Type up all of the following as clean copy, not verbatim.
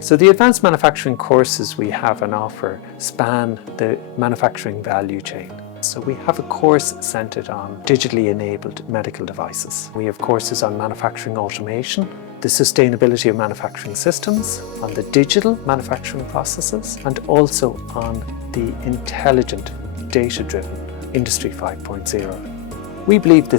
So the advanced manufacturing courses we have on offer span the manufacturing value chain. So we have a course centred on digitally enabled medical devices. We have courses on manufacturing automation, the sustainability of manufacturing systems, on the digital manufacturing processes, and also on the intelligent, data-driven Industry 5.0. We believe the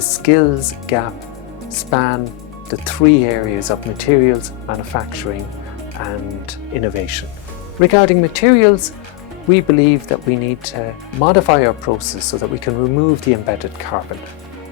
skills gap span the three areas of materials, manufacturing, and innovation. Regarding materials, we believe that we need to modify our process so that we can remove the embedded carbon.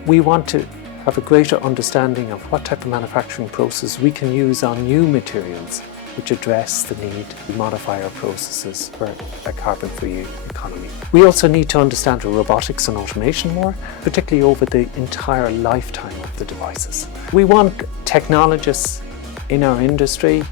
We want to have a greater understanding of what type of manufacturing process we can use on new materials which address the need to modify our processes for a carbon-free economy. We also need to understand robotics and automation more, particularly over the entire lifetime of the devices. We want technologists in our industry.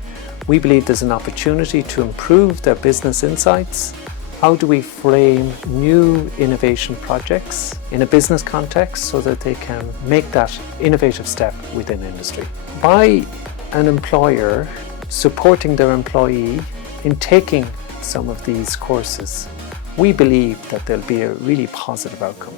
We believe there's an opportunity to improve their business insights. How do we frame new innovation projects in a business context so that they can make that innovative step within industry? By an employer supporting their employee in taking some of these courses, we believe that there'll be a really positive outcome.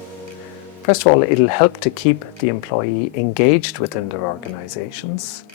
First of all, it'll help to keep the employee engaged within their organizations.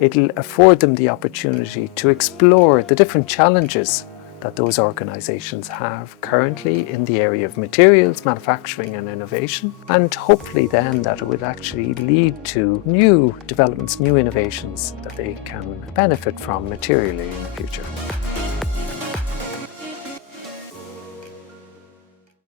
It'll afford them the opportunity to explore the different challenges that those organizations have currently in the area of materials, manufacturing and innovation, and hopefully then that it would actually lead to new developments, new innovations that they can benefit from materially in the future.